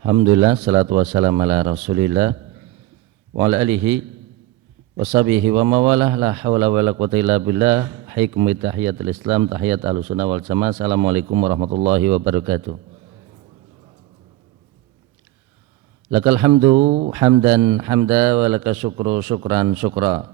Alhamdulillah, salatu wassalamu ala rasulillah wa ala alihi wa sahbihi wa mawalah, la hawla wa la quwata illa billah. Haikum tahiyatul islam, tahiyat ahlussunnah wal jamaah. Assalamualaikum warahmatullahi wabarakatuh. Lakal hamdu hamdan hamda wa laka syukru syukran syukra.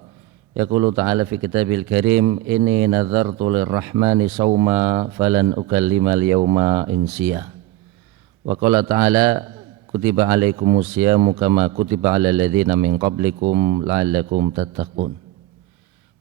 Yaqulu ta'ala fi kitabil karim, inni nadhartu lirrahmani sawma falan ukallimal yawma insiya. Wa qala ta'ala, kutiba alaikumus siyamu kama kutiba alal ladzina min qablikum la'allakum tattaqun.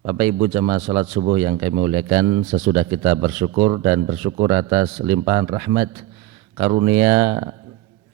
Bapak Ibu jamaah salat subuh yang kami muliakan, sesudah kita bersyukur dan bersyukur atas limpahan rahmat, karunia,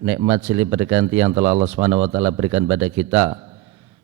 nikmat silih berganti yang telah Allah Subhanahu wa taala berikan pada kita,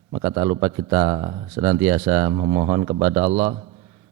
maka tak lupa kita senantiasa memohon kepada Allah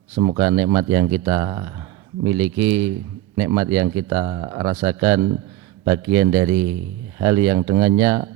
semoga nikmat yang kita miliki, nikmat yang kita rasakan, bagian dari hal yang dengannya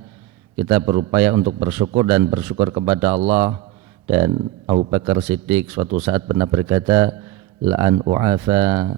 kita berupaya untuk bersyukur dan bersyukur kepada Allah. Dan Abu Bakar Siddiq suatu saat pernah berkata, la'an u'afa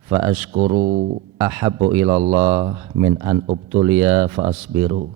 fa ashkuru ahabbu ilallah min an ubtuliya fa asbiru.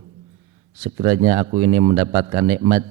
Sekiranya aku ini mendapatkan nikmat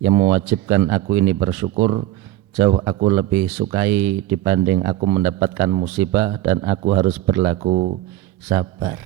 yang mewajibkan aku ini bersyukur, jauh aku lebih sukai dibanding aku mendapatkan musibah dan aku harus berlaku sabar.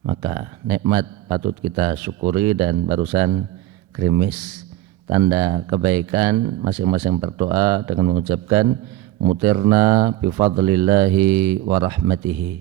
Maka nikmat patut kita syukuri, dan barusan gerimis tanda kebaikan, masing-masing berdoa dengan mengucapkan mutirna bifadlillahi wa rahmatihi.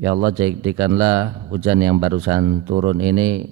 Ya Allah, jadikanlah hujan yang barusan turun ini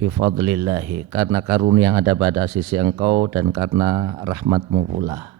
bifadlillahi, karena karunia yang ada pada sisi Engkau dan karena rahmatmu pula.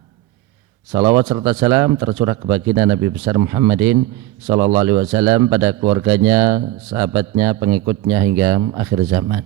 Salawat serta salam tercurah kebaginda Nabi besar Muhammadin sallallahu alaihi wasallam, pada keluarganya, sahabatnya, pengikutnya hingga akhir zaman.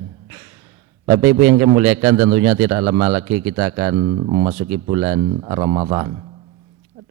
Bapak Ibu yang kami muliakan, tentunya tidak lama lagi kita akan memasuki bulan Ramadan.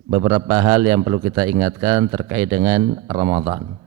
Beberapa hal yang perlu kita ingatkan terkait dengan Ramadan.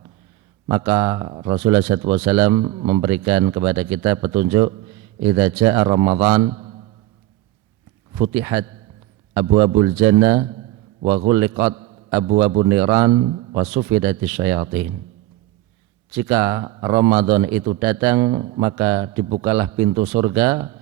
Maka Rasulullah SAW memberikan kepada kita petunjuk, idza jaa Ramadan futihat abwabul jannah wa ghuliqat abwabun niran wa sufidatis syayatin. Jika Ramadan itu datang, maka dibukalah pintu surga,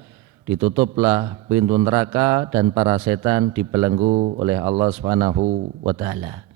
ditutuplah pintu neraka, dan para setan dibelenggu oleh Allah Subhanahu wa taala.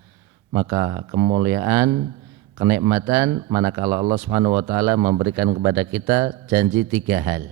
Maka kemuliaan, kenikmatan manakala Allah Subhanahu wa taala memberikan kepada kita janji 3 hal.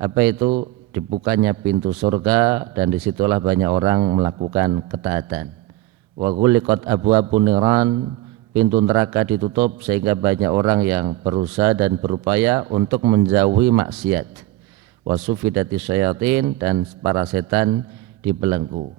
Apa itu? Dibukanya pintu surga, dan disitulah banyak orang melakukan ketaatan. Wa ghuliqat abwabun niran, pintu neraka ditutup sehingga banyak orang yang berusaha dan berupaya untuk menjauhi maksiat. Wa sufidatis syayatin, dan para setan dibelenggu.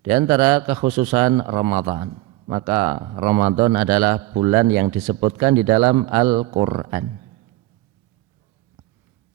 Di antara kekhususan Ramadan, maka Ramadan adalah bulan yang disebutkan di dalam Al-Quran.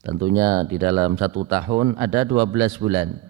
Tentunya di dalam 1 tahun ada 12 bulan.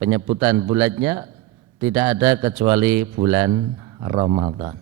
Penyebutan bulannya tidak ada kecuali bulan Ramadan.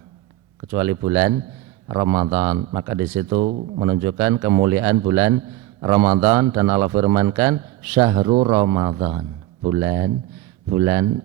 Kecuali bulan Ramadan, maka di situ menunjukkan kemuliaan bulan Ramadan, dan Allah firmankan syahrul Ramadan, bulan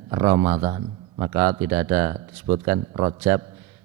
Ramadan. Maka tidak ada disebutkan Rajab,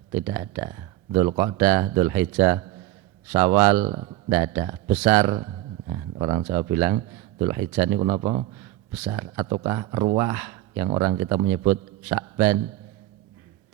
tidak ada. Dzulqa'dah, Dzulhijjah, Syawal, tidak ada. Besar, nah, orang Jawa bilang Dzulhijjah ini kenapa besar, ataukah ruah yang orang kita menyebut Sya'ban,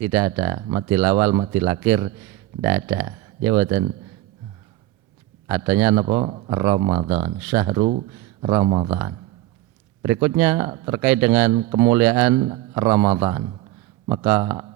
tidak ada. Mati lawal, mati lakir, tidak ada. Jawatan adanya apa? Ramadan, syahru Ramadan. Berikutnya terkait dengan kemuliaan Ramadan, maka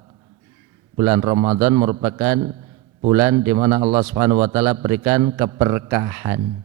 bulan Ramadan merupakan bulan di mana Allah Subhanahu wa taala berikan keberkahan.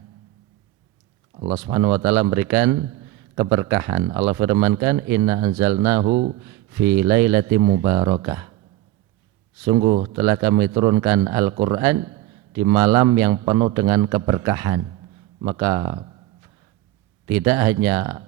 Allah Subhanahu wa taala memberikan keberkahan. Allah firmankan, inna anzalnahu fi lailatin mubarakah. Sungguh telah kami turunkan Al-Quran di malam yang penuh dengan keberkahan. Maka tidak hanya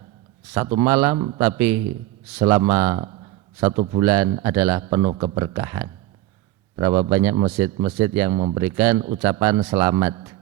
1 malam, tapi selama 1 bulan adalah penuh keberkahan. Berapa banyak masjid-masjid yang memberikan ucapan selamat,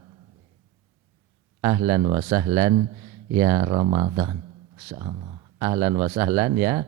ahlan wa sahlan ya Ramadan. Insyaallah. Ahlan wa sahlan ya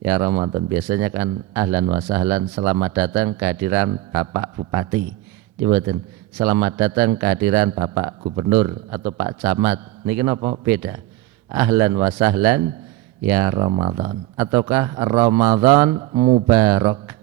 ya Ramadan. Biasanya kan ahlan wa sahlan, selamat datang kehadiran Bapak Bupati. Jabatan selamat datang kehadiran Bapak Gubernur atau Pak Camat. Niki napa beda? Ahlan wa sahlan ya Ramadan ataukah Ramadan mubarak.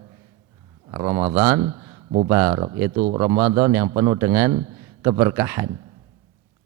Ramadan mubarak yaitu Ramadan yang penuh dengan keberkahan.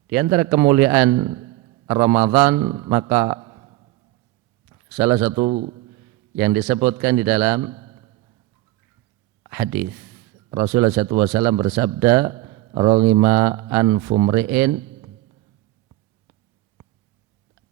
Di antara kemuliaan Ramadan maka salah satu yang disebutkan di dalam hadis Rasulullah SAW bersabda, "Rongima anfumri'in,"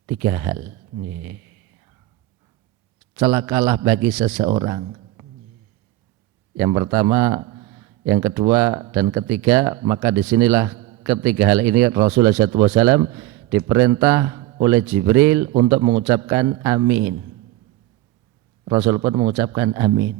3 hal. Celakalah bagi seseorang. Yang pertama, yang kedua, dan ketiga. Maka disinilah ketiga hal ini Rasulullah SAW diperintah oleh Jibril untuk mengucapkan amin. Rasul pun mengucapkan amin.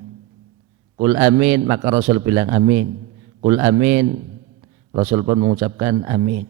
Kul amin, maka Rasul bilang amin. Kul amin, Rasul pun mengucapkan amin.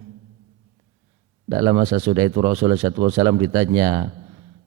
Dalam masa sudah itu Rasulullah SAW ditanya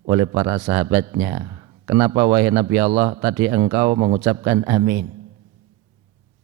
oleh para sahabatnya, kenapa wahai Nabi Allah tadi engkau mengucapkan amin?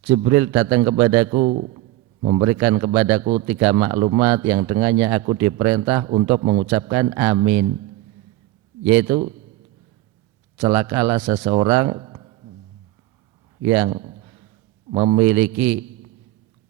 Jibril datang kepadaku, memberikan kepadaku 3 maklumat yang dengannya aku diperintah untuk mengucapkan amin, yaitu celakalah seseorang yang memiliki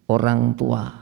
orang tua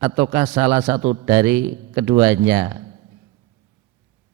ataukah salah satu dari keduanya.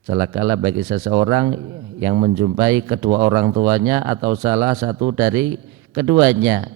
Celakalah bagi seseorang yang menjumpai kedua orang tuanya atau salah satu dari keduanya,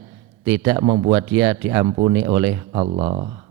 tidak membuat dia diampuni oleh Allah.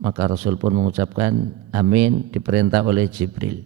Maka Rasul pun mengucapkan amin, diperintah oleh Jibril.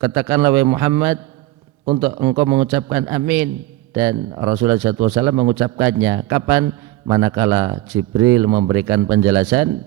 Katakanlah wahai Muhammad untuk engkau mengucapkan amin, dan Rasulullah SAW mengucapkannya. Kapan? Manakala Jibril memberikan penjelasan,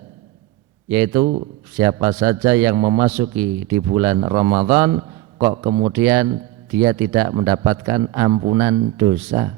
yaitu siapa saja yang memasuki di bulan Ramadan kok kemudian dia tidak mendapatkan ampunan dosa.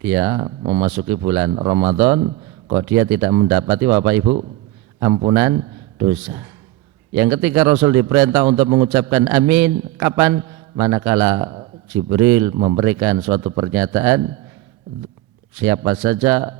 Dia memasuki bulan Ramadan kok dia tidak mendapati Bapak Ibu ampunan dosa. Yang ketiga Rasul diperintah untuk mengucapkan amin. Kapan? Manakala Jibril memberikan suatu pernyataan, siapa saja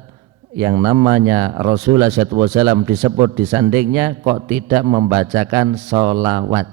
yang namanya Rasulullah SAW disebut disandingnya kok tidak membacakan sholawat.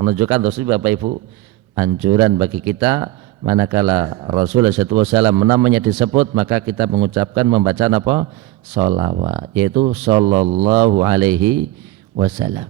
Menunjukkan terus Bapak Ibu anjuran bagi kita, manakala Rasulullah SAW namanya disebut maka kita mengucapkan membaca apa? Sholawat, yaitu sallallahu alaihi wasallam.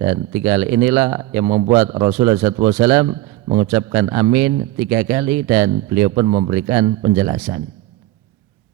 Dan 3 hal inilah yang membuat Rasulullah SAW mengucapkan amin 3 kali, dan beliau pun memberikan penjelasan.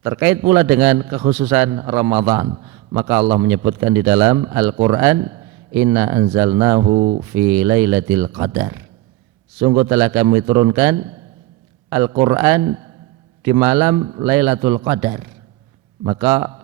Terkait pula dengan kekhususan Ramadan, maka Allah menyebutkan di dalam Al-Quran, inna anzalnahu fi lailatul qadar. Sungguh telah kami turunkan Al-Quran di malam Lailatul Qadar. Maka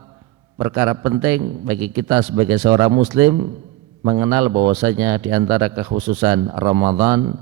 perkara penting bagi kita sebagai seorang muslim mengenal bahwasanya di antara kekhususan Ramadan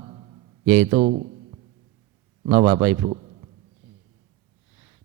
yaitu Bapak Ibu,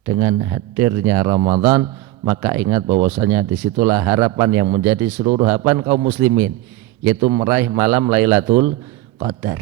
dengan hadirnya Ramadan maka ingat bahwasanya disitulah harapan yang menjadi seluruh harapan kaum muslimin, yaitu meraih malam Lailatul Qadar.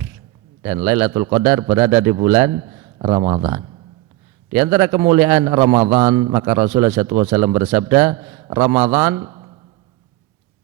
Dan Lailatul Qadar berada di bulan Ramadan. Di antara kemuliaan Ramadan maka Rasulullah SAW bersabda, Ramadan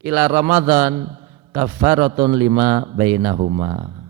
ila Ramadan kafaratun lima bainahuma.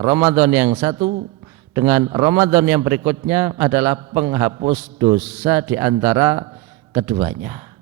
Ramadan yang satu dengan Ramadan yang berikutnya adalah penghapus dosa di antara keduanya.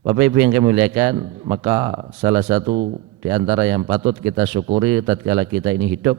Bapak Ibu yang kami muliakan, maka salah satu di antara yang patut kita syukuri tatkala kita ini hidup,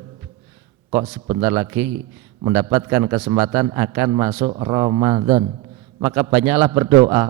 kok sebentar lagi mendapatkan kesempatan akan masuk Ramadan, maka banyaklah berdoa.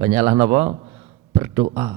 Banyaklah berdoa.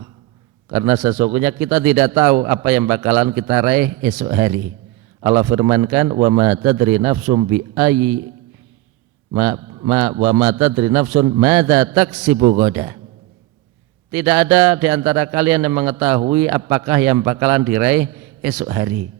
Karena sesungguhnya kita tidak tahu apa yang bakalan kita raih esok hari. Allah firmankan, wa ma tadri nafsum bi ayyi wa ma tadri nafsun madza taksibu ghadan. Tidak ada di antara kalian yang mengetahui apakah yang bakalan diraih esok hari.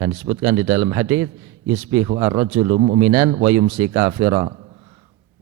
Dan disebutkan di dalam hadis, yusbihu ar-rajulu mu'minan wa yumsi kafira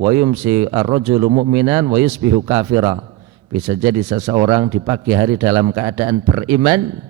wa yumsi ar-rajulu mu'minan wa yusbihu kafira. Bisa jadi seseorang di pagi hari dalam keadaan beriman,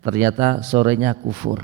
ternyata sorenya kufur.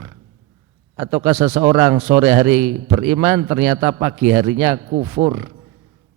Ataukah seseorang sore hari beriman, ternyata pagi harinya kufur.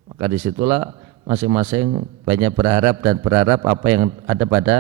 Maka disitulah masing-masing banyak berharap dan berharap apa yang ada pada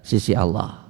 sisi Allah.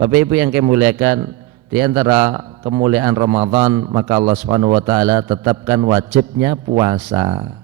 Bapak Ibu yang kami muliakan, di antara kemuliaan Ramadan, maka Allah Subhanahu wa taala tetapkan wajibnya puasa.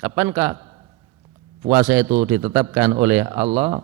Kapankah puasa itu ditetapkan oleh Allah?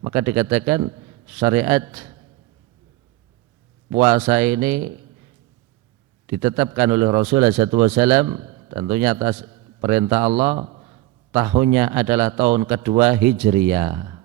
Maka dikatakan syariat puasa ini ditetapkan oleh Rasulullah SAW, tentunya atas perintah Allah. Tahunnya adalah tahun kedua Hijriyah,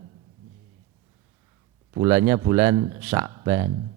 bulannya bulan Sya'ban,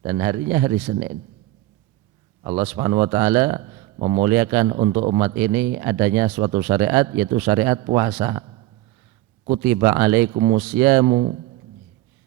dan harinya hari Senin. Allah Subhanahu wa taala memuliakan untuk umat ini adanya suatu syariat, yaitu syariat puasa. Kutiba alaikumusyamu,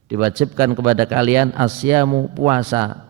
diwajibkan kepada kalian asyamu, puasa.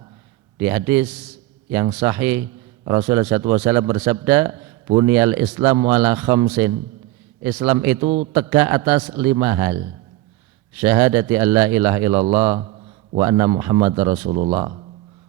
Di hadis yang sahih Rasulullah SAW bersabda, bunyal Islam ala khamsin, Islam itu tegak atas 5 hal. Syahadati an la ilaha illallah wa anna Muhammad Rasulullah,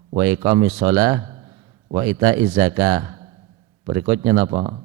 wa iqamis shalah, wa ita'iz zakah. Berikutnya apa?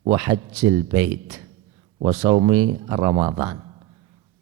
Wa hajjil bait wa saumi Ramadan.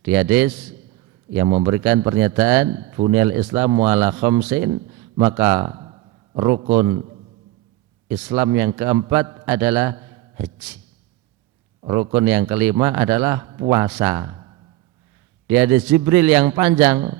Di hadis yang memberikan pernyataan bunyal Islam ala khamsin, maka rukun Islam yang keempat adalah haji. Rukun yang kelima adalah puasa. Di hadis Jibril yang panjang,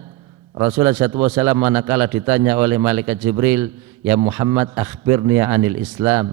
Rasulullah SAW manakala ditanya oleh malaikat Jibril, ya Muhammad akhbirni anil Islam,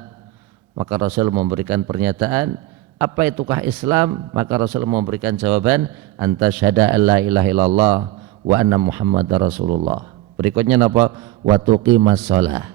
maka Rasul memberikan pernyataan, apa itukah Islam? Maka Rasul memberikan jawaban, anta syahada alla ilaha illallah wa anna Muhammad Rasulullah. Berikutnya apa? Wa tuqimas shalah.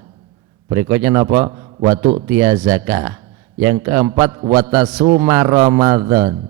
Berikutnya apa? Wa tu'tiyaz zakah. Yang keempat, wa tasuma Ramadan.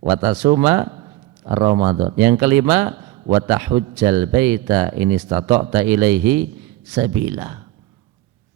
Wa tasuma Ramadan. Yang kelima, wa tahujjal baita in istata'ta ilaihi sabila.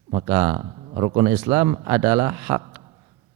Maka rukun Islam adalah hak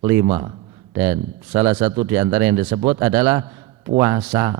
5, dan salah satu di antara yang disebut adalah puasa.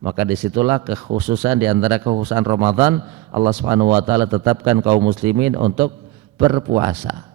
Maka disitulah kekhususan di antara kekhususan Ramadan, Allah Subhanahu wa taala tetapkan kaum muslimin untuk berpuasa.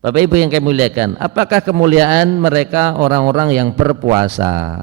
Bapak Ibu yang kami muliakan, apakah kemuliaan mereka orang-orang yang berpuasa?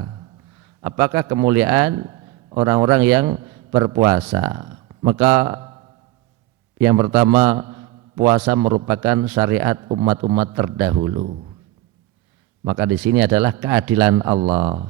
Apakah kemuliaan orang-orang yang berpuasa? Maka yang pertama, puasa merupakan syariat umat-umat terdahulu. Maka di sini adalah keadilan Allah.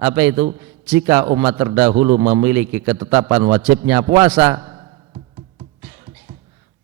Apa itu? Jika umat terdahulu memiliki ketetapan wajibnya puasa,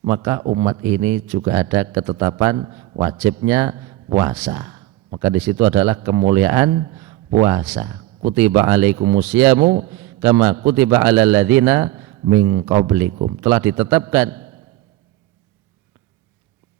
maka umat ini juga ada ketetapan wajibnya puasa. Maka di situ adalah kemuliaan puasa. Kutiba alaikumusyamu kama kutiba alal ladzina min qablikum. Telah ditetapkan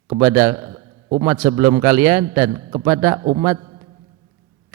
kepada umat sebelum kalian dan kepada umat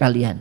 kalian.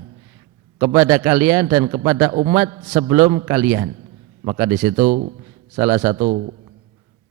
Kepada kalian dan kepada umat sebelum kalian. Maka di situ salah satu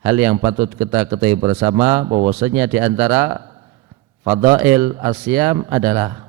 hal yang patut kita ketahui bersama, bahwasanya di antara fadail asyam adalah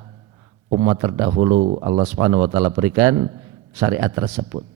umat terdahulu Allah Subhanahu wa taala berikan syariat tersebut.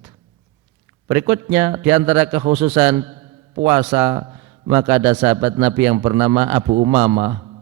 Berikutnya di antara kekhususan puasa, maka ada sahabat Nabi yang bernama Abu Umamah.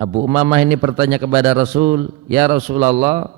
Abu Umamah ini bertanya kepada Rasul, ya Rasulullah,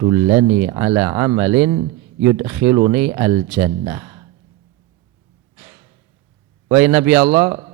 dullani ala amalin yudkhiluni al jannah. Wahai Nabi Allah,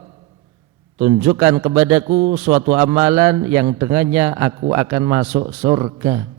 tunjukkan kepadaku suatu amalan yang dengannya aku akan masuk surga.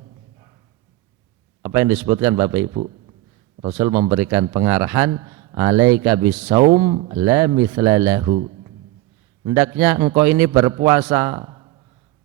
Apa yang disebutkan Bapak Ibu? Rasul memberikan pengarahan, alaika bisaum la mithla lahu. Hendaknya engkau ini berpuasa,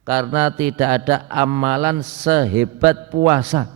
karena tidak ada amalan sehebat puasa.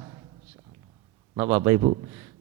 Nah Bapak Ibu,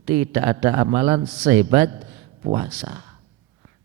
tidak ada amalan sehebat puasa.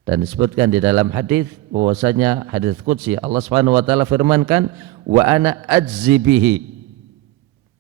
Dan disebutkan di dalam hadis bahwasanya hadis qudsi, Allah Subhanahu wa taala firmankan, wa ana ajzi bihi,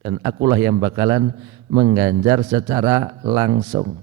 dan akulah yang bakalan mengganjar secara langsung.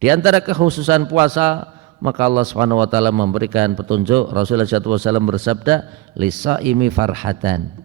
Di antara kekhususan puasa, maka Allah Subhanahu wa taala memberikan petunjuk. Rasulullah SAW bersabda, lisaimi farhatan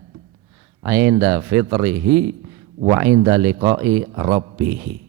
ainda fitrihi wa inda liqa'i rabbih.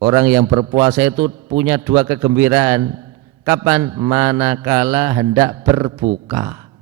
Orang yang berpuasa itu punya dua kegembiraan. Kapan? Manakala hendak berbuka.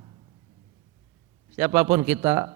Siapapun kita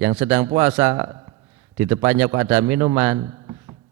yang sedang puasa, di depannya kok ada minuman,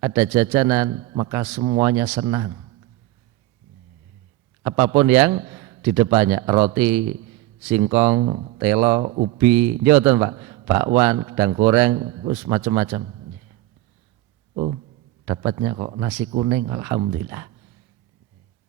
ada jajanan, maka semuanya senang. Apapun yang di depannya, roti, singkong, telo, ubi, njoten Pak, bakwan, gedang goreng, terus macam-macam. Oh, dapatnya kok nasi kuning, alhamdulillah.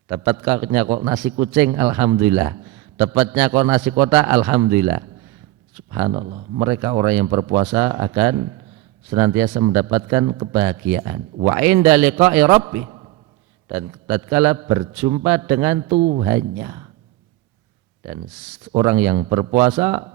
Dapatnya kok nasi kucing, alhamdulillah. Dapatnya kok nasi kotak, alhamdulillah. Subhanallah, mereka orang yang berpuasa akan senantiasa mendapatkan kebahagiaan. Wa inda liqa'i rabbih, dan tatkala berjumpa dengan Tuhannya. Dan orang yang berpuasa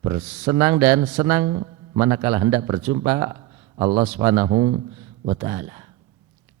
bersenang dan senang manakala hendak berjumpa Allah Subhanahu wa taala.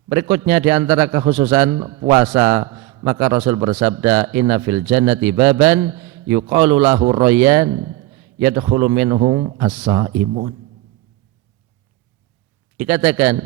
Berikutnya di antara kekhususan puasa, maka Rasul bersabda, inna fil jannati baban yuqalu lahu rayyan yadkhulu minhum as-saimun. Dikatakan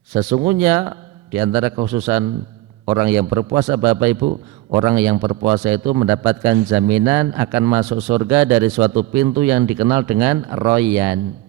sesungguhnya di antara kekhususan orang yang berpuasa, Bapak Ibu, orang yang berpuasa itu mendapatkan jaminan akan masuk surga dari suatu pintu yang dikenal dengan Rayyan.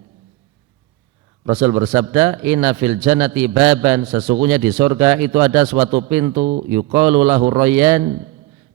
Rasul bersabda, inna fil jannati baban, sesungguhnya di surga itu ada suatu pintu, yuqalu lahu Rayyan,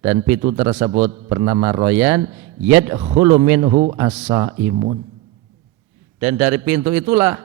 dan pintu tersebut bernama Rayyan, yadkhulu minhu as-saimun. Dan dari pintu itulah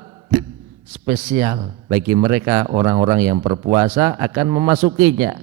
spesial bagi mereka orang-orang yang berpuasa akan memasukinya,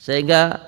sehingga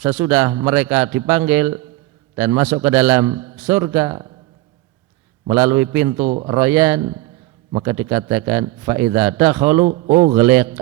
sesudah mereka dipanggil dan masuk ke dalam surga melalui pintu Rayyan, maka dikatakan fa idza dakhalu ughliq.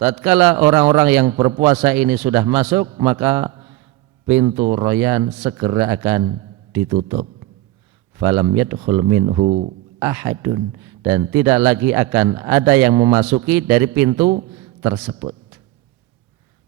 Tatkala orang-orang yang berpuasa ini sudah masuk, maka pintu Rayyan segera akan ditutup. Falam yadkhul minhu ahadun, dan tidak lagi akan ada yang memasuki dari pintu tersebut.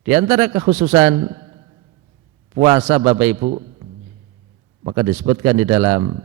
Di antara kekhususan puasa, Bapak Ibu, maka disebutkan di dalam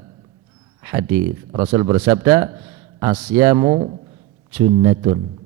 hadis Rasul bersabda, asyamu junnatun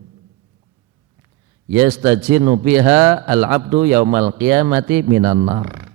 yastajinu biha al-abdu yaumal qiyamati minan nar.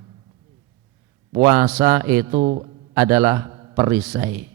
Puasa itu adalah perisai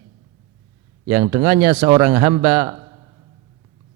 yang dengannya seorang hamba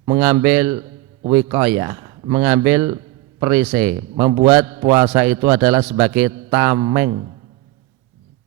mengambil wiqayah, mengambil perisai, membuat puasa itu adalah sebagai tameng.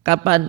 Kapan?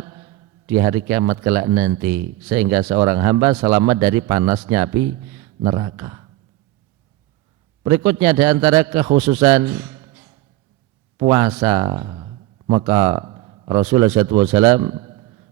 Di hari kiamat kelak nanti, sehingga seorang hamba selamat dari panasnya api neraka. Berikutnya di antara kekhususan puasa, maka Rasulullah SAW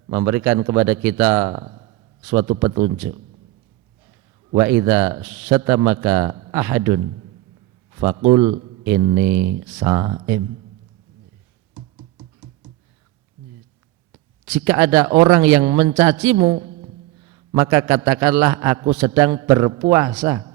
memberikan kepada kita suatu petunjuk. Wa idza syatamaka ahadun faqul inni saim. Jika ada orang yang mencacimu, maka katakanlah aku sedang berpuasa.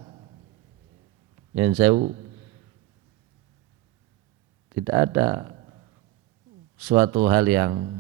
Yang saya tidak ada suatu hal yang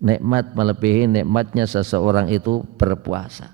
nikmat melebihi nikmatnya seseorang itu berpuasa.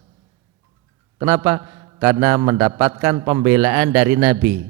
Kenapa? Karena mendapatkan pembelaan dari Nabi.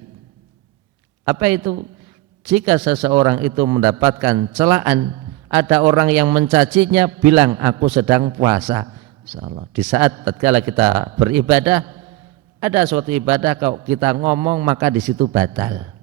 Apa itu? Jika seseorang itu mendapatkan celaan, ada orang yang mencacinya, bilang aku sedang puasa. Insyaallah. Di saat tatkala kita beribadah, ada suatu ibadah kalau kita ngomong maka di situ batal.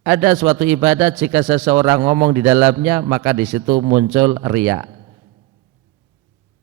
Ada suatu ibadah jika seseorang ngomong di dalamnya maka di situ muncul riya.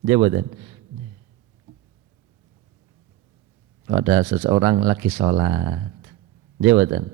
Jabatan. Ada seseorang lagi sholat, jabatan.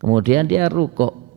Kemudian dia rukuk.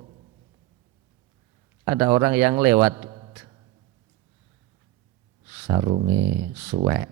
Ada orang yang lewat, sarunge suwek.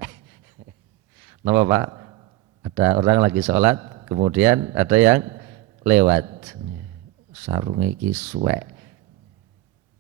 Napa Pak? Ada orang lagi sholat, kemudian ada yang lewat, sarunge iki suwek.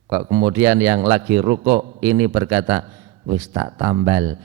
Kok kemudian yang lagi rukuk ini berkata, wis tak tambal.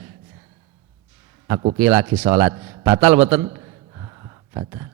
Aku ki lagi sholat. Batal mboten? Batal.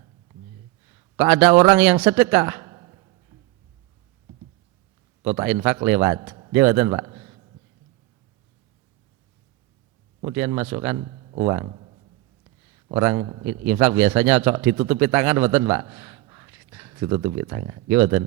Kok ada orang yang sedekah, kota infak lewat, dia mboten Pak. Kemudian masukkan uang. Orang infak biasanya ditutupi tangan mboten Pak. Ditutupi tangan. Nggih mboten.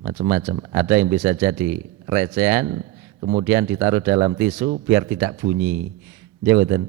Macam-macam. Ada yang bisa jadi recehan, kemudian ditaruh dalam tisu biar tidak bunyi. Nggih mboten.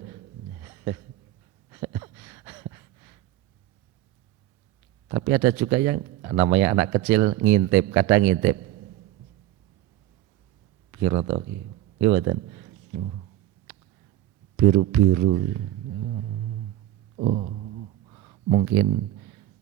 Tapi ada juga yang namanya anak kecil ngintip, kadang ngintip. Pirotoki, gimana? Biru-biru. Oh, mungkin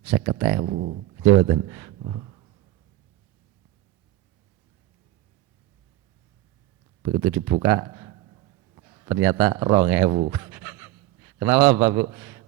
50.000, gimana? Begitu dibuka, ternyata 2.000. Kenapa Pak Bu?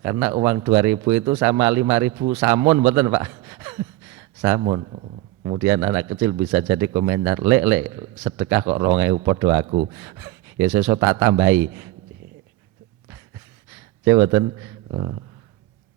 Karena uang 2.000 itu sama 5.000 samun, betul Pak? Samun. Kemudian anak kecil bisa jadi komentar, lek sedekah kok 2.000 podo aku. Ya sesuk tak tambahi. Jawatan,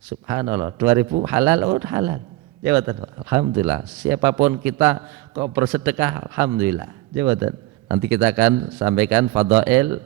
subhanallah, 2.000 halal, halal. Jawatan, alhamdulillah. Siapapun kita kok bersedekah, alhamdulillah. Jawatan. Nanti kita akan sampaikan fadail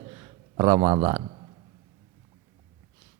Ramadan.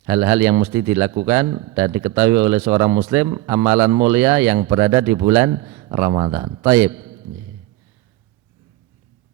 Hal-hal yang mesti dilakukan dan diketahui oleh seorang muslim, amalan mulia yang berada di bulan Ramadan. Taib.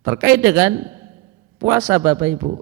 Terkait dengan puasa Bapak Ibu,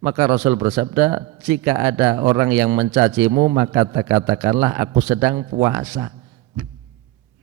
maka Rasul bersabda, jika ada orang yang mencacimu maka katakanlah aku sedang puasa.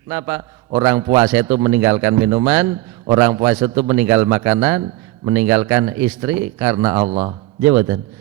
Kenapa? Orang puasa itu meninggalkan minuman, orang puasa itu meninggal makanan, meninggalkan istri karena Allah. Jawatan.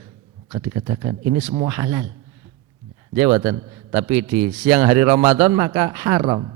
Maka dikatakan ini semua halal. Jawatan. Tapi di siang hari Ramadan maka haram.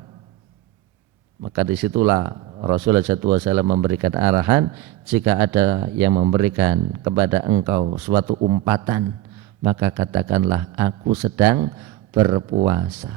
Maka disitulah Rasulullah SAW memberikan arahan, jika ada yang memberikan kepada engkau suatu umpatan, maka katakanlah aku sedang berpuasa.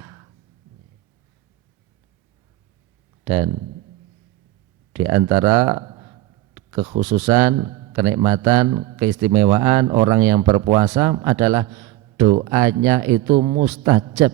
Dan di antara kekhususan, kenikmatan, keistimewaan orang yang berpuasa adalah doanya itu mustajab.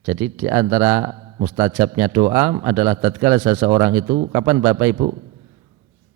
Jadi di antara mustajabnya doa adalah tatkala seseorang itu kapan Bapak Ibu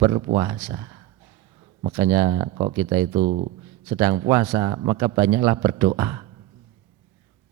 berpuasa. Makanya kalau kita itu sedang puasa maka banyaklah berdoa.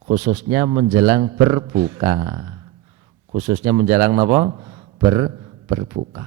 Khususnya menjelang berbuka. Khususnya menjelang apa? Berbuka.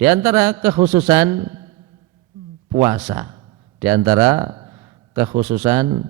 Di antara kekhususan puasa, di antara kekhususan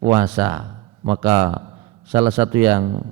puasa, maka salah satu yang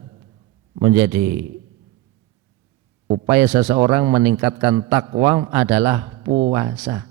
menjadi upaya seseorang meningkatkan takwa adalah puasa.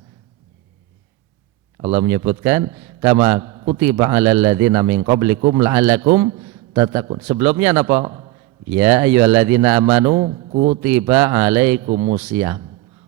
Allah menyebutkan kama kutiba 'alal ladzina min qablikum la'allakum tattaqun. Sebelumnya apa? Ya ayyuhalladzina amanu kutiba 'alaikumusiyam.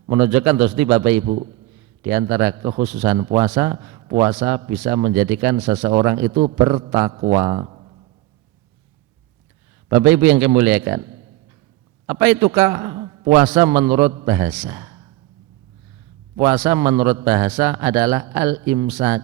Menunjukkan terus di Bapak Ibu, di antara kekhususan puasa, puasa bisa menjadikan seseorang itu bertakwa. Bapak Ibu yang kami muliakan, apa itukah puasa menurut bahasa? Puasa menurut bahasa adalah al-imsak.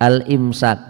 Al-imsak.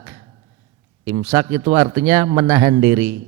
Imsak itu artinya menahan diri.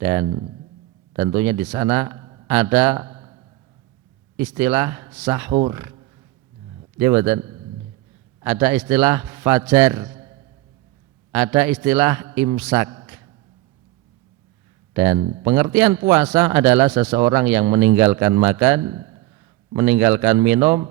Dan tentunya di sana ada istilah sahur. Jabatan. Ada istilah fajar. Ada istilah imsak. Dan pengertian puasa adalah seseorang yang meninggalkan makan, meninggalkan minum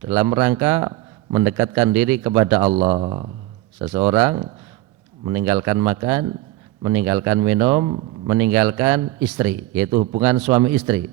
dalam rangka mendekatkan diri kepada Allah. Seseorang meninggalkan makan, meninggalkan minum, meninggalkan istri, yaitu hubungan suami istri.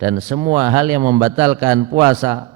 Dan semua hal yang membatalkan puasa,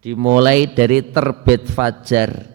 dimulai dari terbit fajar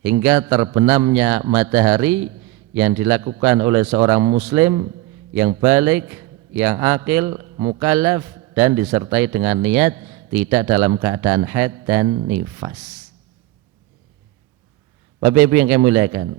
hingga terbenamnya matahari, yang dilakukan oleh seorang muslim yang balik, yang akil, mukallaf, dan disertai dengan niat, tidak dalam keadaan haid dan nifas. Bapak Ibu yang kami muliakan,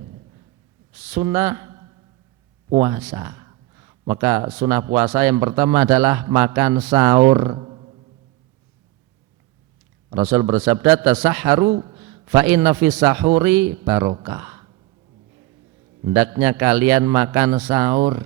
sunnah puasa Maka sunnah puasa yang pertama adalah makan sahur. Rasul bersabda, tasahharu fa inna fis sahuri barokah. Hendaknya kalian makan sahur,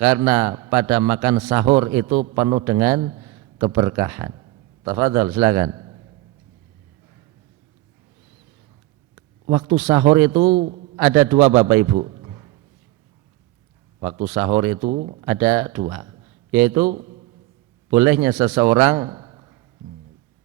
karena pada makan sahur itu penuh dengan keberkahan. Tafadhal, silakan. Waktu sahur itu ada dua Bapak Ibu. Waktu sahur itu ada dua, yaitu bolehnya seseorang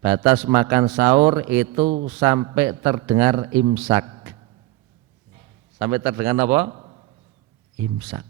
batas makan sahur itu sampai terdengar imsak. Sampai terdengar apa? Imsak.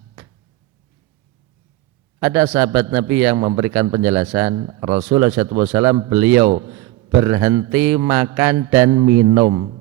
Ada sahabat Nabi yang memberikan penjelasan, Rasulullah SAW beliau berhenti makan dan minum.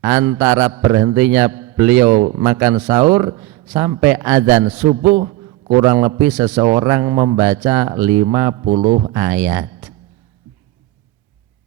Antara berhentinya beliau makan sahur sampai adzan subuh kurang lebih seseorang membaca 50 ayat.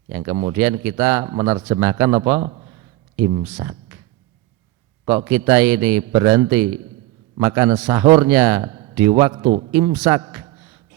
Yang kemudian kita menerjemahkan apa? Imsak. Kok kita ini berhenti makan sahurnya di waktu imsak,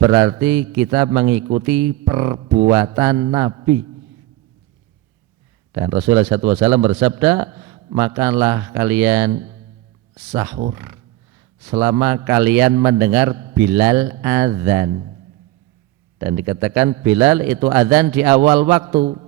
berarti kita mengikuti perbuatan Nabi. Dan Rasulullah SAW bersabda, makanlah kalian sahur selama kalian mendengar Bilal azan. Dan dikatakan Bilal itu azan di awal waktu.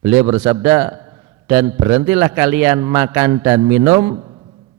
Beliau bersabda, dan berhentilah kalian makan dan minum,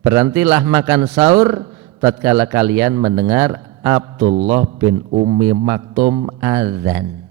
berhentilah makan sahur tatkala kalian mendengar Abdullah bin Ummi Maktum azan.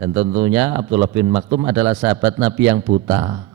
Dan tentunya Abdullah bin Maktum adalah sahabat Nabi yang buta.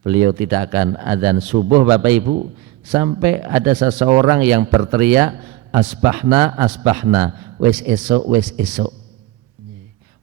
Beliau tidak akan adzan subuh Bapak Ibu sampai ada seseorang yang berteriak asbahna asbahna, wes esok.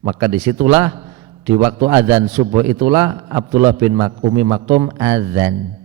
Maka disitulah di waktu adzan subuh itulah Abdullah bin Ummi Maktum adzan.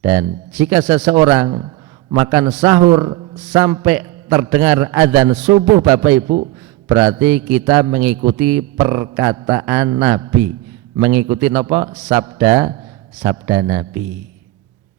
Dan jika seseorang makan sahur sampai terdengar adzan subuh Bapak Ibu, berarti kita mengikuti perkataan Nabi, mengikuti apa? Sabda Nabi.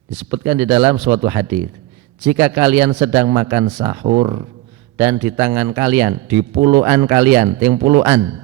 Disebutkan di dalam suatu hadis, jika kalian sedang makan sahur dan di tangan kalian, di puluhan kalian, ting puluhan.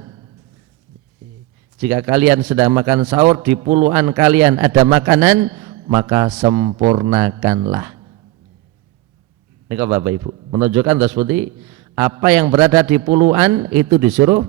Jika kalian sedang makan sahur, di puluhan kalian ada makanan, maka sempurnakanlah. Ini kok Bapak Ibu menunjukkan seperti apa yang berada di puluhan itu disuruh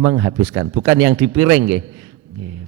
menghabiskan, bukan yang di piring,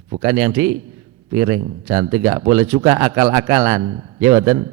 bukan yang di piring. Jangan tidak boleh juga akal-akalan, ya betul.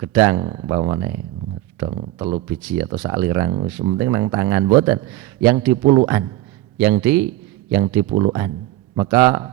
Gedang bawane dong telu biji atau salirang, penting nang tangan boten. Yang di puluhan, yang di puluhan. Maka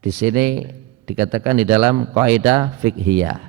di sini dikatakan di dalam kaidah fiqhiyah.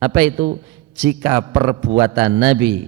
Apa itu? Jika perbuatan Nabi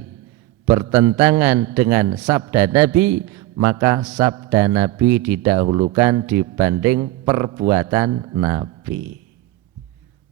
bertentangan dengan sabda Nabi, maka sabda Nabi didahulukan dibanding perbuatan Nabi.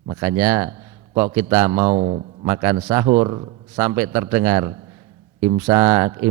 Makanya kok kita mau makan sahur sampai terdengar imsak,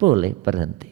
boleh berhenti.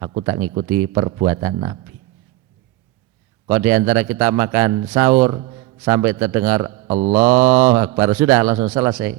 Aku tak ngikuti perbuatan Nabi. Kok diantara kita makan sahur sampai terdengar Allah Akbar, sudah langsung selesai,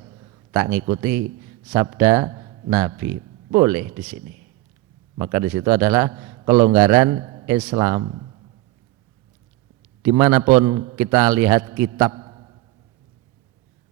tak ngikuti sabda Nabi, boleh di sini. Maka di situ adalah kelonggaran Islam. Dimanapun kita lihat kitab,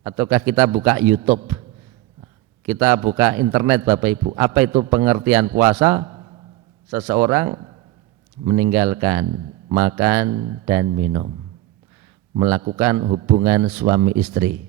ataukah kita buka YouTube, kita buka internet Bapak Ibu, apa itu pengertian puasa? Seseorang meninggalkan makan dan minum, melakukan hubungan suami istri,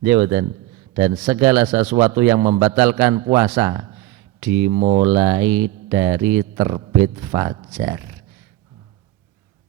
dan segala sesuatu yang membatalkan puasa dimulai dari terbit fajar.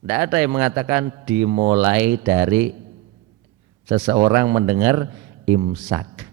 Tidak ada yang mengatakan dimulai dari seseorang mendengar imsak.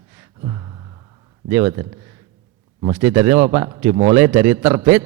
Mesti dari apa Pak? Dimulai dari terbit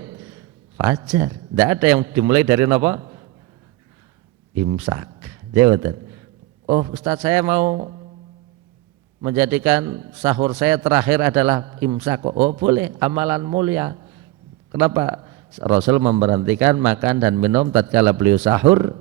fajar. Tidak ada yang dimulai dari apa? Imsak. Oh Ustadz, saya mau menjadikan sahur saya terakhir adalah imsak. Oh boleh, amalan mulia. Kenapa? Rasul memberhentikan makan dan minum tatkala beliau sahur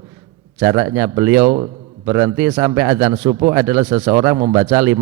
jaraknya beliau berhenti sampai azan subuh adalah seseorang membaca 50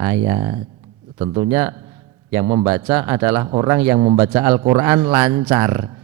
ayat. Tentunya yang membaca adalah orang yang membaca Al-Quran lancar.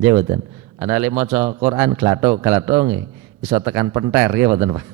Ya betul. Ana le maca Quran glathuk-glathuk nggih iso tekan penter ya betul Pak.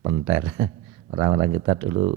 Penter. Orang-orang kita dulu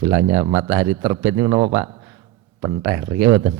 bilangnya matahari terbit ini nama Pak? Penter ya betul.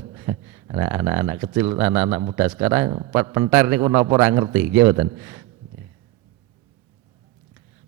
Anak-anak kecil, anak-anak muda sekarang penter ini kenapa orang ngerti ya betul.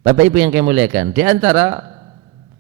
Bapak Ibu yang kami muliakan, di antara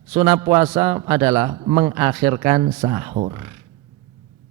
sunah puasa adalah mengakhirkan sahur.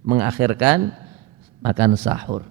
Mengakhirkan makan sahur.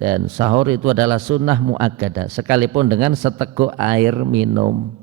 Dan sahur itu adalah sunnah muakkadah sekalipun dengan seteguk air minum.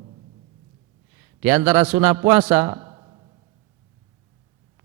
Di antara sunnah puasa,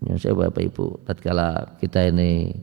ya saya Bapak Ibu, tatkala kita ini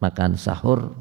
makan sahur,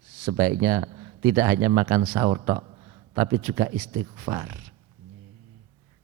sebaiknya tidak hanya makan sahur tok, tapi juga istighfar.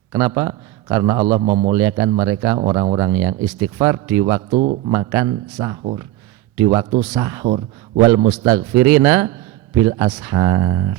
Kenapa? Karena Allah memuliakan mereka orang-orang yang istighfar di waktu makan sahur, di waktu sahur. Wal mustaghfirina bil ashar.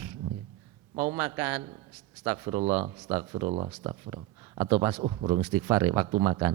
Mau makan astagfirullah, astagfirullah, astagfirullah. Atau pas urung istighfar ya, waktu makan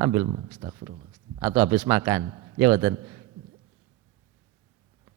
ambil astagfirullah. Atau habis makan, ya betul.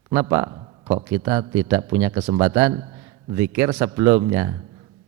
Kenapa kok kita tidak punya kesempatan zikir sebelumnya?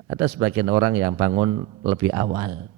Ada sebagian orang yang bangun lebih awal,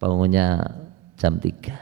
bangunnya jam 3,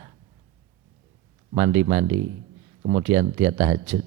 mandi-mandi, kemudian dia tahajud,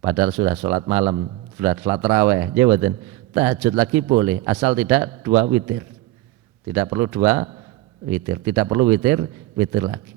padahal sudah sholat malam, sudah sholat tarawih, jawatan tahajud lagi boleh, asal tidak 2 witir, tidak perlu 2 witir, tidak perlu witir lagi.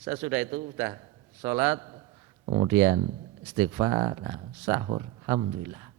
Sesudah itu sudah sholat, kemudian istighfar, sahur, alhamdulillah.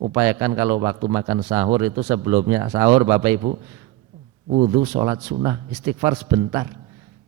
Upayakan kalau waktu makan sahur itu sebelumnya sahur Bapak Ibu wudhu, sholat sunnah, istighfar sebentar,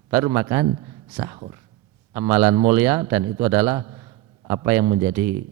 baru makan sahur. Amalan mulia dan itu adalah apa yang menjadi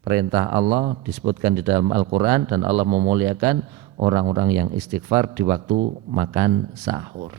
perintah Allah disebutkan di dalam Al-Quran, dan Allah memuliakan orang-orang yang istighfar di waktu makan sahur.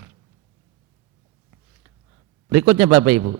Berikutnya Bapak Ibu,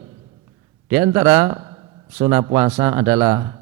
di antara sunnah puasa adalah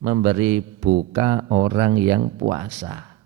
memberi buka orang yang puasa.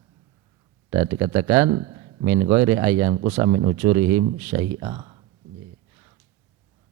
Dan dikatakan min ghairi ayyan kusa min ujurihim syai'a.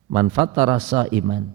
Man fattara shaiman,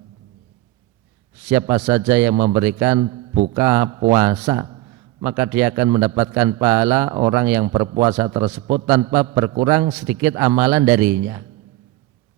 siapa saja yang memberikan buka puasa, maka dia akan mendapatkan pahala orang yang berpuasa tersebut tanpa berkurang sedikit amalan darinya.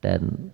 Dan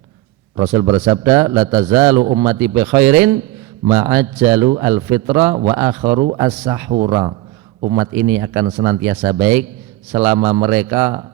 Rasul bersabda, la tazalu ummati bi khairin ma'ajjalu al-fitra wa akharu as-sahura. Umat ini akan senantiasa baik selama mereka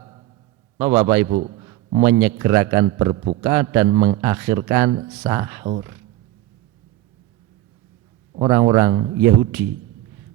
Bapak Ibu menyegerakan berbuka dan mengakhirkan sahur. Orang-orang Yahudi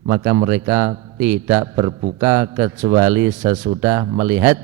maka mereka tidak berbuka kecuali sesudah melihat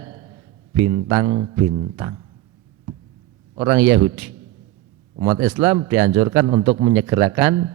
bintang-bintang. Orang Yahudi, umat Islam dianjurkan untuk menyegerakan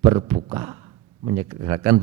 berbuka, menyegerakan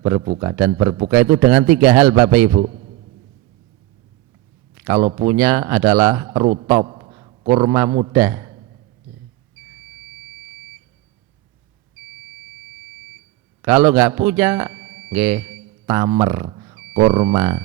berbuka, dan berbuka itu dengan 3 hal Bapak Ibu. Kalau punya adalah rutop, kurma muda. Kalau nggak punya, tamer, kurma.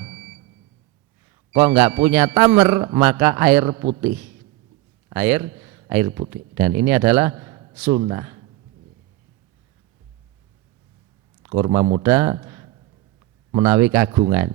Kalau nggak punya tamer, maka air putih. Air putih. Dan ini adalah sunnah. Kurma muda menawi kagungan.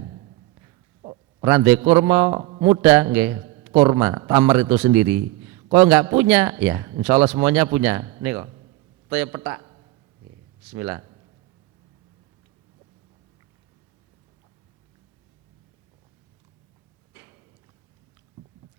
Rande kurma muda, kurma, tamer itu sendiri. Kalau nggak punya, ya insya Allah semuanya punya. Nih kok, toya petak. Bismillah.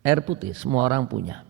Air putih semua orang punya.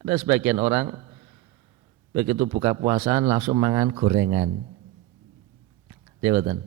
Ada sebagian orang begitu buka puasaan langsung mangan gorengan. Jawatan.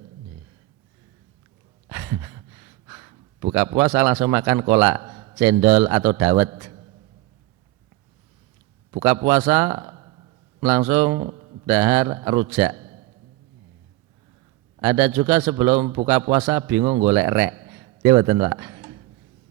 Buka puasa langsung makan kolak, cendol atau dawet. Buka puasa langsung dahar rujak. Ada juga sebelum buka puasa bingung golek rek. Jawatan Pak.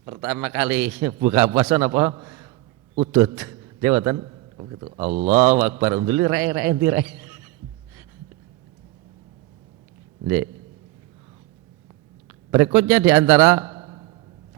Pertama kali buka puasa apa? udut. Dia wonten begitu. Allahu Akbar. Unduli rek endi rek. Nggih. Berikutnya di antara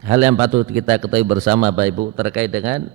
hal yang patut kita ketahui bersama Bapak Ibu terkait dengan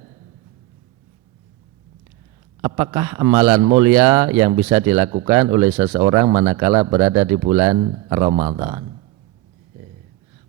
apakah amalan mulia yang bisa dilakukan oleh seseorang manakala berada di bulan Ramadan.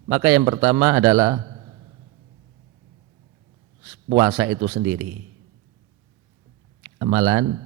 Maka yang pertama adalah puasa itu sendiri. Amalan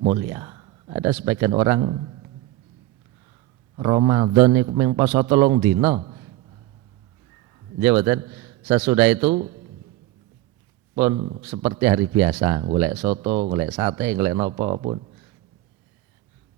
mulia. Ada sebagian orang Ramadan niku mung poso 3 dina. Jawatan sesudah itu pun seperti hari biasa, golek soto, golek sate, golek nopo pun.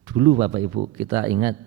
Dulu Bapak Ibu kita ingat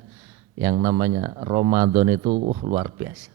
yang namanya Ramadan itu luar biasa.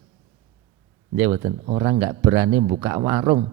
Jawatan orang nggak berani buka warung.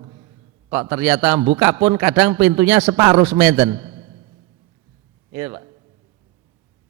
Kok ternyata buka pun kadang pintunya separuh sementen. Iya Pak.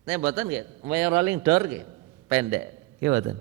Nek mboten nggih, waya rolling door nggih, pendek. Nggih mboten.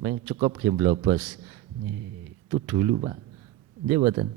Meng cukup gemblobos. Itu dulu Pak. Nggih mboten.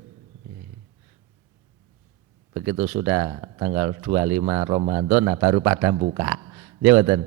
Begitu sudah tanggal 25 Ramadan nah baru pada buka. Nggih mboten.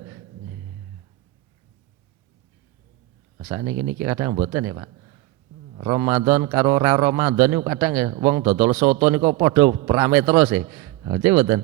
Masane niki kadang mboten ya Pak. Ramadan karo ora Ramadan niku kadang ya wong dodol soto niku padha rame terus ya. Nggih mboten.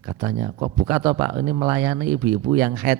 Katanya kok buka toh Pak, ini melayani ibu-ibu yang haid,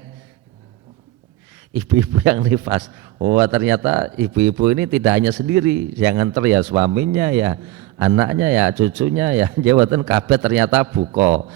ibu-ibu yang nifas. Oh ternyata ibu-ibu ini tidak hanya sendiri, yang nganter ya suaminya ya, anaknya ya, cucunya ya, jawatan kabeh ternyata buka.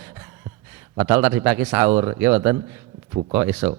Padahal tadi pagi sahur, jawatan buka esok.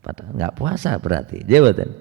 Padahal nggak puasa berarti, jawatan.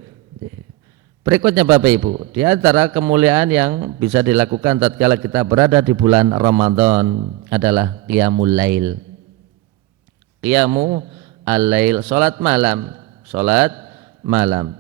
Berikutnya Bapak Ibu, di antara kemuliaan yang bisa dilakukan tatkala kita berada di bulan Ramadan adalah qiyamul lail. Qiyamu al-lail, salat malam, salat malam.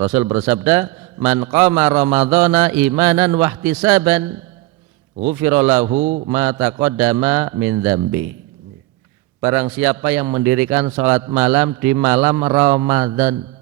Rasul bersabda, "Man qama ramadhana imanan wa ihtisaban, ghufira lahu ma taqaddama min dzambi." Barang siapa yang mendirikan salat malam di malam Ramadan,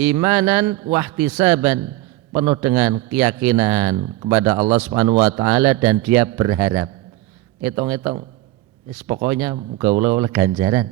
imanan wahtisaban, penuh dengan keyakinan kepada Allah Subhanahu wa taala dan dia berharap. Hitung-hitung pokoknya muga oleh ganjaran.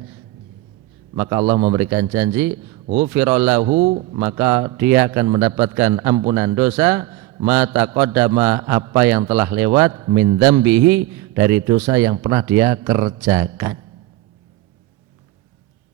Maka Allah memberikan janji, ghufirallahu, maka dia akan mendapatkan ampunan dosa, ma taqaddama, apa yang telah lewat, min dzambihi, dari dosa yang pernah dia kerjakan.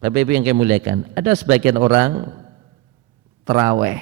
Bapak Ibu yang kami muliakan, ada sebagian orang terawih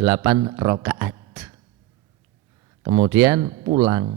8 rakaat kemudian pulang.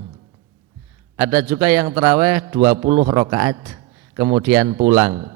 Ada juga yang terawih 20 rakaat kemudian pulang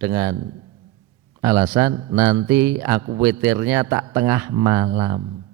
dengan alasan nanti aku witirnya tak tengah malam.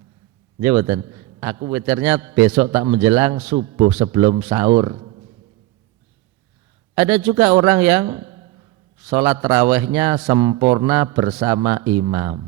Jawatan, aku witirnya besok tak menjelang subuh sebelum sahur. Ada juga orang yang sholat tarawihnya sempurna bersama imam.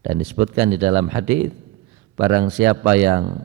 Dan disebutkan di dalam hadis, barang siapa yang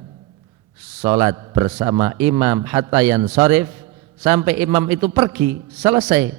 sholat bersama imam hatta yansharif, sampai imam itu pergi, selesai,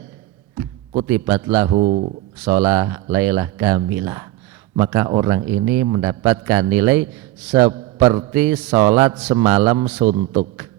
kutibat lahu sholah lailah kamilah, maka orang ini mendapatkan nilai seperti sholat semalam suntuk.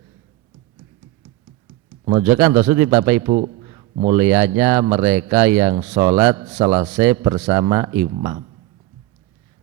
Menunjukkan tersebut Bapak Ibu, mulianya mereka yang sholat selesai bersama imam.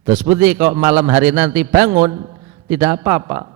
Tersebut kok malam hari nanti bangun tidak apa-apa.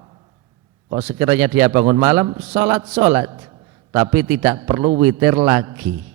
Kok sekiranya dia bangun malam sholat, tapi tidak perlu witir lagi.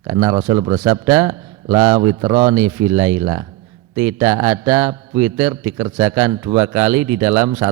Karena Rasul bersabda, la witroni fil laila, tidak ada witir dikerjakan 2 kali di dalam 1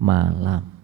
malam.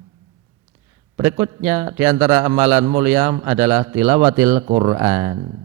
Berikutnya di antara amalan mulia adalah tilawatil Quran.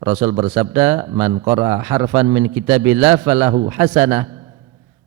Rasul bersabda, man qara'a harfan min kitabillah falahu hasanah.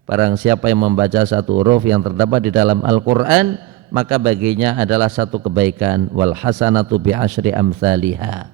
Barang siapa yang membaca 1 huruf yang terdapat di dalam Al-Quran, maka baginya adalah 1 kebaikan. Wal hasanatu bi asyri amsalihha.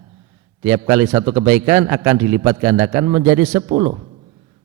Tiap kali 1 kebaikan akan dilipat gandakan menjadi 10.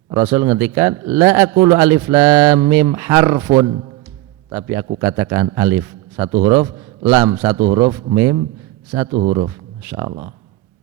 Rasul ngendikan, la aqulu alif lam mim harfun, tapi aku katakan alif 1 huruf, lam 1 huruf, mim 1 huruf. Masya Allah.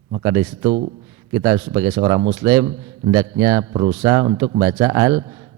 Maka dari situ kita sebagai seorang muslim hendaknya berusaha untuk membaca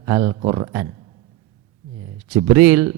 Al-Quran. Jibril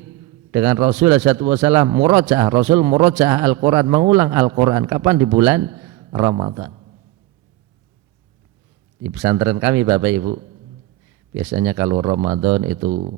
dengan Rasul SAW Rasul murojaah Al-Quran, mengulang Al-Quran. Kapan? Di bulan Ramadan. Di pesantren kami Bapak Ibu, biasanya kalau Ramadan itu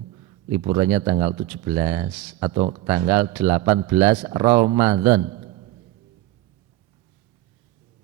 liburannya tanggal 17 atau tanggal 18 Ramadan.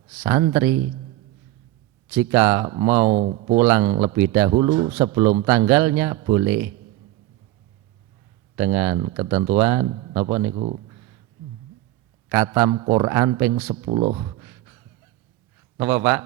Santri jika mau pulang lebih dahulu sebelum tanggalnya boleh, dengan ketentuan apa niku katam Quran ping 10. Napa Pak?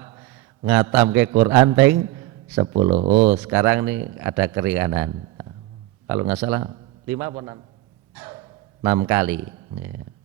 Ngatam ke Quran ping 10. Oh, sekarang nih ada keringanan. Kalau nggak salah 5 atau 6? 6 kali.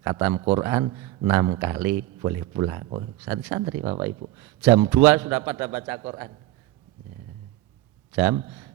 Katam Quran 6 kali boleh pulang. Oh, santri Bapak Ibu. Jam 2 sudah pada baca Quran.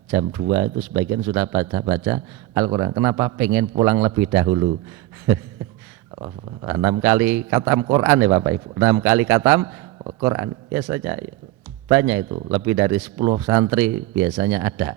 Jam 2 itu sebagian sudah baca Al-Quran. Kenapa? Pengen pulang lebih dahulu. 6 kali katam Quran ya Bapak Ibu. 6 kali katam Quran. Biasanya banyak itu, lebih dari 10 santri biasanya ada.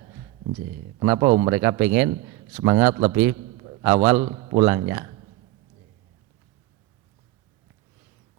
Kenapa? Mereka pengen semangat lebih awal pulangnya.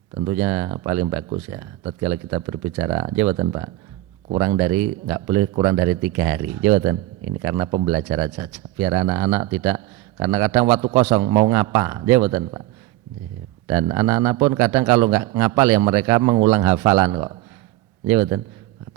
Tentunya paling bagus ya tatkala kita berbicara jawatan Pak, nggak boleh kurang dari 3 hari jawatan. Ini karena pembelajaran saja biar anak-anak tidak, karena kadang waktu kosong mau ngapa jawatan Pak. Dan anak-anak pun kadang kalau nggak ngapal ya mereka mengulang hafalan kok jawatan.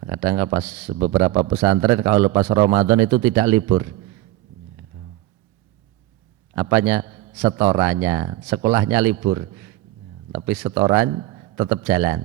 Kadang pas beberapa pesantren kalau lepas Ramadan itu tidak libur, apanya setorannya, sekolahnya libur tapi setoran tetap jalan,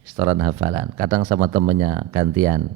setoran hafalan, kadang sama temennya gantian.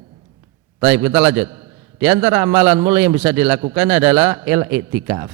Baik, kita lanjut. Di antara amalan mulia yang bisa dilakukan adalah al-i'tikaf.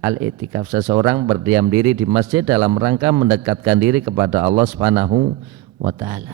Al-i'tikaf, seseorang berdiam diri di masjid dalam rangka mendekatkan diri kepada Allah Subhanahu wa taala.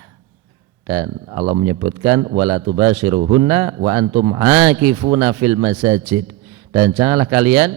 Dan Allah menyebutkan wala tubashiruhunna wa antum aakifuna fil masajid, dan janganlah kalian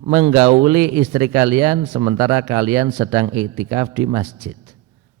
menggauli istri kalian sementara kalian sedang iktikaf di masjid.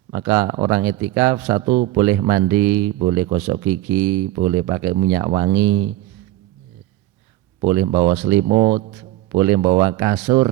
Maka orang iktikaf satu boleh mandi, boleh gosok gigi, boleh pakai minyak wangi, boleh bawa selimut, boleh bawa kasur.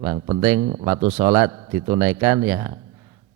Yang penting waktu sholat ditunaikan ya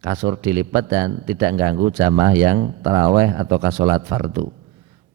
kasur dilipat dan tidak ganggu jamaah yang taraweh atau sholat fardu.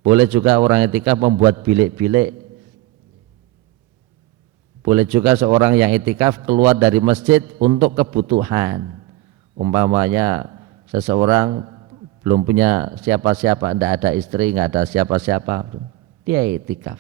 Boleh juga orang iktikaf membuat bilik-bilik. Boleh juga seorang yang iktikaf keluar dari masjid untuk kebutuhan. Umpamanya seseorang belum punya siapa-siapa, tidak ada istri, nggak ada siapa-siapa, dia iktikaf.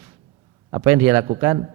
Apa yang dia lakukan?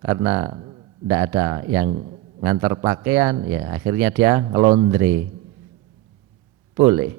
Karena tidak ada yang ngantar pakaian, ya akhirnya dia ngelondre. Boleh.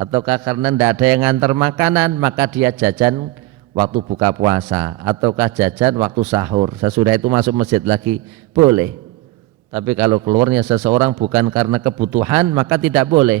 Ataukah karena tidak ada yang ngantar makanan, maka dia jajan waktu buka puasa, ataukah jajan waktu sahur, sesudah itu masuk masjid lagi, boleh. Tapi kalau keluarnya seseorang bukan karena kebutuhan maka tidak boleh.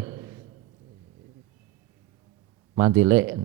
Mandile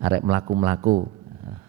arek melaku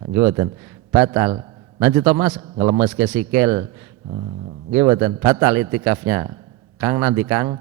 ngoten batal. Nanti Thomas ngelemes ke sikil ngoten batal itikafnya. Kang nanti Kang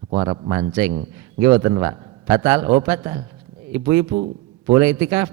aku harap mancing ngoten Pak, batal. Oh batal. Ibu-ibu boleh itikaf?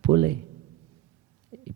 Boleh.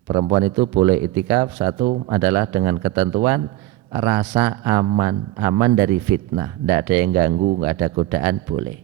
Perempuan itu boleh itikaf, satu adalah dengan ketentuan rasa aman dari fitnah, tidak ada yang ganggu, nggak ada godaan, boleh.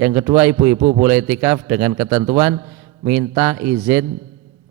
Yang kedua, ibu-ibu boleh itikaf dengan ketentuan minta izin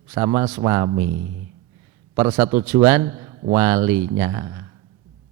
sama suami, persetujuan walinya.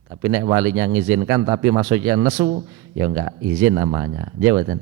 Tapi nek walinya ngizinkan tapi maksudnya nesu, ya enggak izin namanya. Jawatan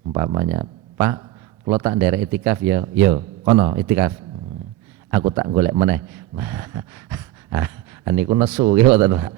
umpamanya, Pak, kalau tak nderek itikaf ya, yo kono itikaf. Aku tak golek meneh. Aniku nesu ngoten Pak.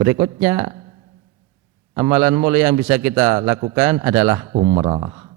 Berikutnya amalan mulia yang bisa kita lakukan adalah umrah.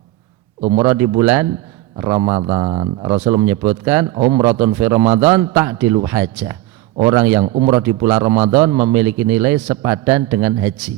Umrah di bulan Ramadan. Rasul menyebutkan umratun fi Ramadan ta'dilu hajjah. Orang yang umrah di bulan Ramadan memiliki nilai sepadan dengan haji.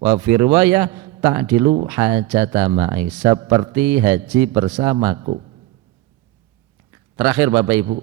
Wa fi riwayah ta'dilu hajata ma'i, seperti haji bersamaku. Terakhir Bapak Ibu,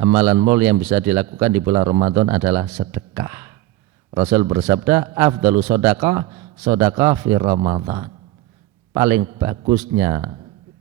amalan mulia yang bisa dilakukan di bulan Ramadan adalah sedekah. Rasul bersabda, afdalu sedekah fi Ramadan. Paling bagusnya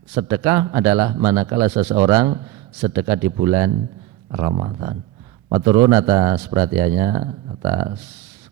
sedekah adalah manakala seseorang sedekah di bulan Ramadan. Maturun atas perhatiannya, atas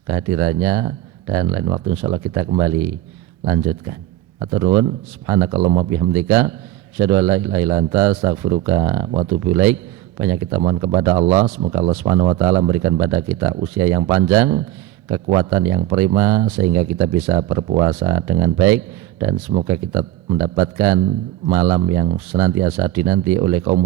kehadirannya, dan lain waktu insyaallah kita kembali lanjutkan. Maturun, subhanakallahumma bihamdika, asyhadu an la ilaha illa anta, astaghfiruka wa atubu ilaik. Banyak kita mohon kepada Allah, semoga Allah Subhanahu wa taala memberikan pada kita usia yang panjang, kekuatan yang prima sehingga kita bisa berpuasa dengan baik, dan semoga kita mendapatkan malam yang senantiasa dinanti oleh kaum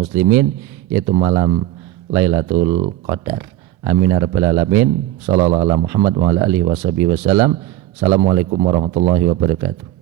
muslimin, yaitu malam Lailatul Qadar. Amin ya rabbal alamin. Sallallahu alaihi Muhammad wa ala alihi wasallam. Assalamualaikum warahmatullahi wabarakatuh.